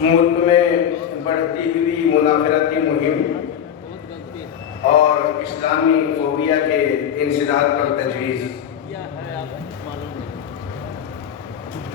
ملک میں بڑھتی ہوئی منافرتی مہم اور اسلامی فوبیا کے انسداد پر تجویز۔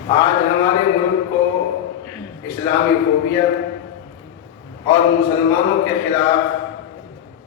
آج ہمارے ملک کو اسلامی فوبیا اور مسلمانوں کے خلاف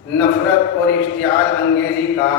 نفرت اور اشتعال انگیزی کا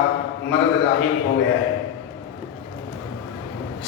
مرض لاحق ہو گیا ہے۔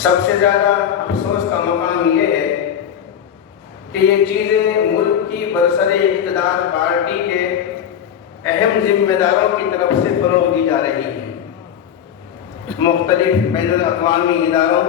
سب سے زیادہ افسوس کا مقام یہ ہے کہ یہ چیزیں ملک کی برسر اقتدار پارٹی کے اہم ذمہ داروں کی طرف سے فروغ دی جا رہی ہیں۔ مختلف بین الاقوامی اداروں،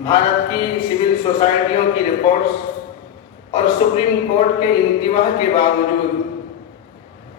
بھارت کی سول سوسائٹیوں کی رپورٹس اور سپریم کورٹ کے انتباہ کے باوجود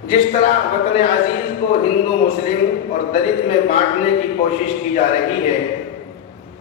جس طرح وطن عزیز کو ہندو، مسلم اور دلت میں بانٹنے کی کوشش کی جا رہی ہے،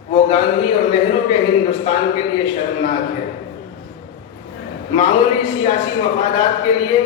وہ گاندھی اور نہرو کے ہندوستان کے لیے شرمناک ہے۔ معمولی سیاسی مفادات کے لیے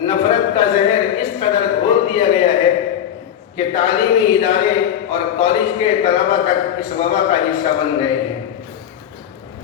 نفرت کا زہر اس قدر گھول دیا گیا ہے کہ تعلیمی ادارے اور کالج کے طلبہ تک اس وبا کا حصہ بن گئے ہیں۔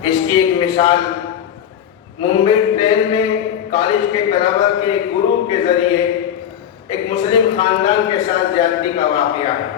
اس کی ایک مثال ممبئی ٹرین میں کالج کے طلبہ کے ایک گروپ کے ذریعے ایک مسلم خاندان کے ساتھ زیادتی کا واقعہ ہے۔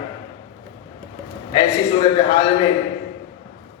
ایسی صورتحال میں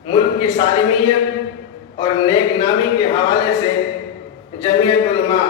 ملک کی سالمیت اور نیک نامی کے حوالے سے جمعیت علماء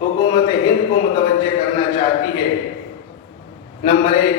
حکومت ہند کو متوجہ کرنا چاہتی ہے۔ نمبر 1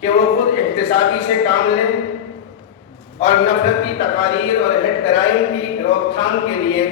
کہ وہ خود احتسابی سے کام لیں اور نفرتی تقاریر اور ہیٹ کرائم کی روک تھام کے لیے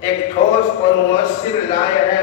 ایک ٹھوس اور مؤثر لائحہ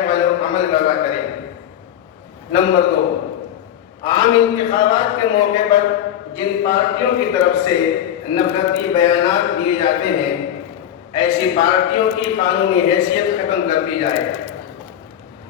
عمل وضع کریں۔ نمبر 2 عام انتخابات کے موقع پر جن پارٹیوں کی طرف سے نفرتی بیانات دیے جاتے ہیں، ایسی پارٹیوں کی قانونی حیثیت ختم کر دی جائے۔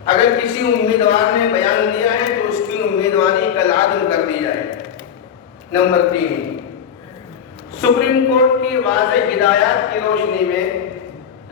اگر کسی امیدوار نے بیان دیا ہے تو اس کی امیدواری کالعدم کر دی جائے۔ نمبر 3 سپریم کورٹ کی واضح ہدایات کی روشنی میں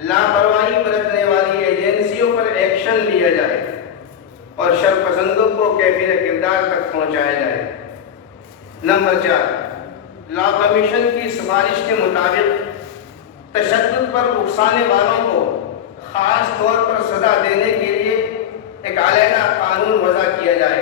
لاپرواہی برتنے والی ایجنسیوں پر ایکشن لیا جائے اور شرپسندوں کو کیفر کردار تک پہنچایا جائے۔ نمبر 4 لا کمیشن کی سفارش کے مطابق تشدد پر اکسانے والوں کو خاص طور پر سزا دینے کے لیے ایک علیحدہ قانون وضع کیا جائے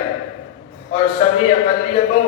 اور سبھی اقلیتوں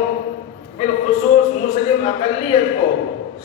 بالخصوص مسلم اقلیت کو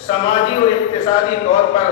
سماجی اور اقتصادی طور پر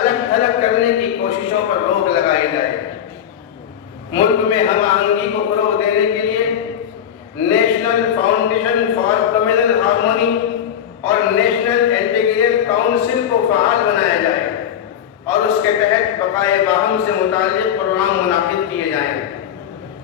الگ تھلگ کرنے کی کوششوں پر روک لگائی جائے۔ ملک میں ہم آہنگی کو فروغ دینے کے لیے national foundation for communal harmony اور نیشنل انٹیگریٹ کاؤنسل کو فعال بنایا جائے اور اس کے تحت بقائے باہم سے متعلق پروگرام منعقد کیے جائیں۔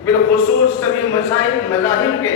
بالخصوص سبھی مذاہب کے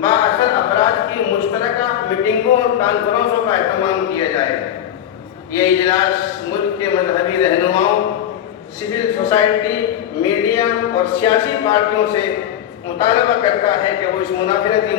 بااثر افراد کی مشترکہ میٹنگوں اور کانفرنسوں کا اہتمام کیا جائے۔ یہ اجلاس ملک کے مذہبی رہنماؤں، سول سوسائٹی، میڈیا اور سیاسی پارٹیوں سے مطالبہ کرتا ہے کہ وہ اس منافرتی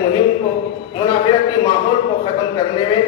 ماحول کو ختم کرنے میں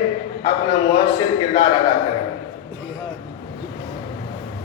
اپنا مؤثر کردار ادا کریں۔